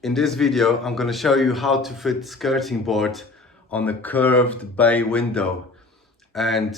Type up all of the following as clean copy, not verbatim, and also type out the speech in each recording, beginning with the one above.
In this video, I'm gonna show you how to fit skirting board on a curved bay window. And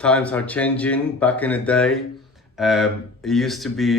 times are changing. Back in the day, it used to be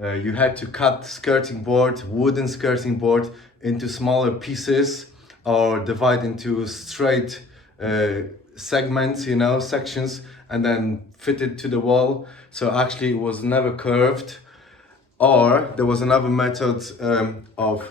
you had to cut skirting board, wooden skirting board, into smaller pieces or divide into straight segments, sections, and then fit it to the wall. So actually it was never curved. Or there was another method now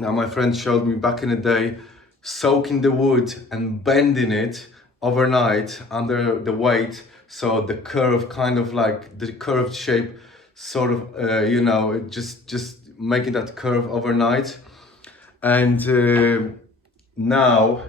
my friend showed me back in the day, soaking the wood and bending it overnight under the weight, so the curve, kind of like the curved shape, sort of, just making that curve overnight. And now,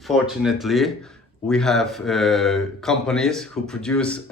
fortunately, we have companies who produce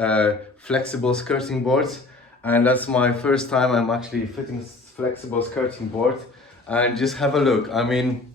flexible skirting boards, and that's my first time I'm actually fitting flexible skirting board. And just have a look. I mean,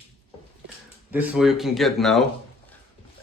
this is what you can get now.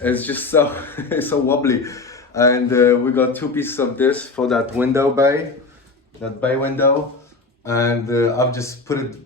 It's just so it's so wobbly. And we got two pieces of this for that bay window, and I've just put it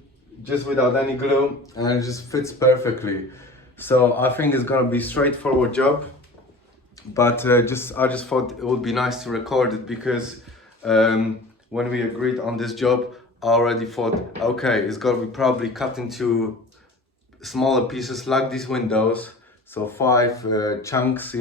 just without any glue, and it just fits perfectly. So I think it's gonna be straightforward job, but I just thought it would be nice to record it, because when we agreed on this job, I already thought, okay, it's gonna be probably cut into smaller pieces like these windows, so 5 chunks,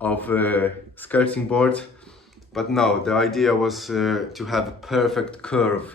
of skirting board. But no, the idea was to have a perfect curve,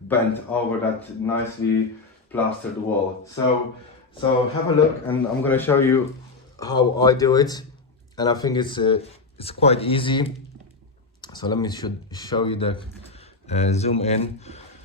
bent over that nicely plastered wall. So have a look, and I'm gonna show you how I do it, and I think it's quite easy. So let me show you the zoom in.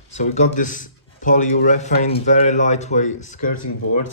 So we got this polyurethane, very lightweight skirting board,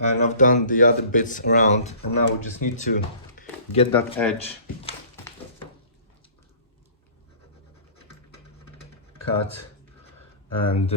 and I've done the other bits around, and now we just need to get that edge cut and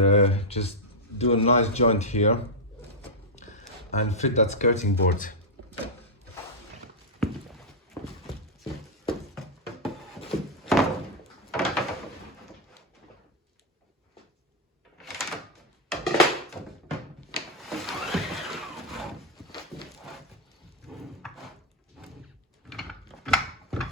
just do a nice joint here and fit that skirting board.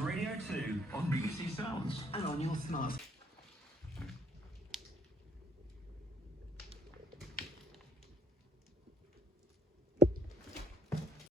Radio 2 on BBC Sounds and on your smart.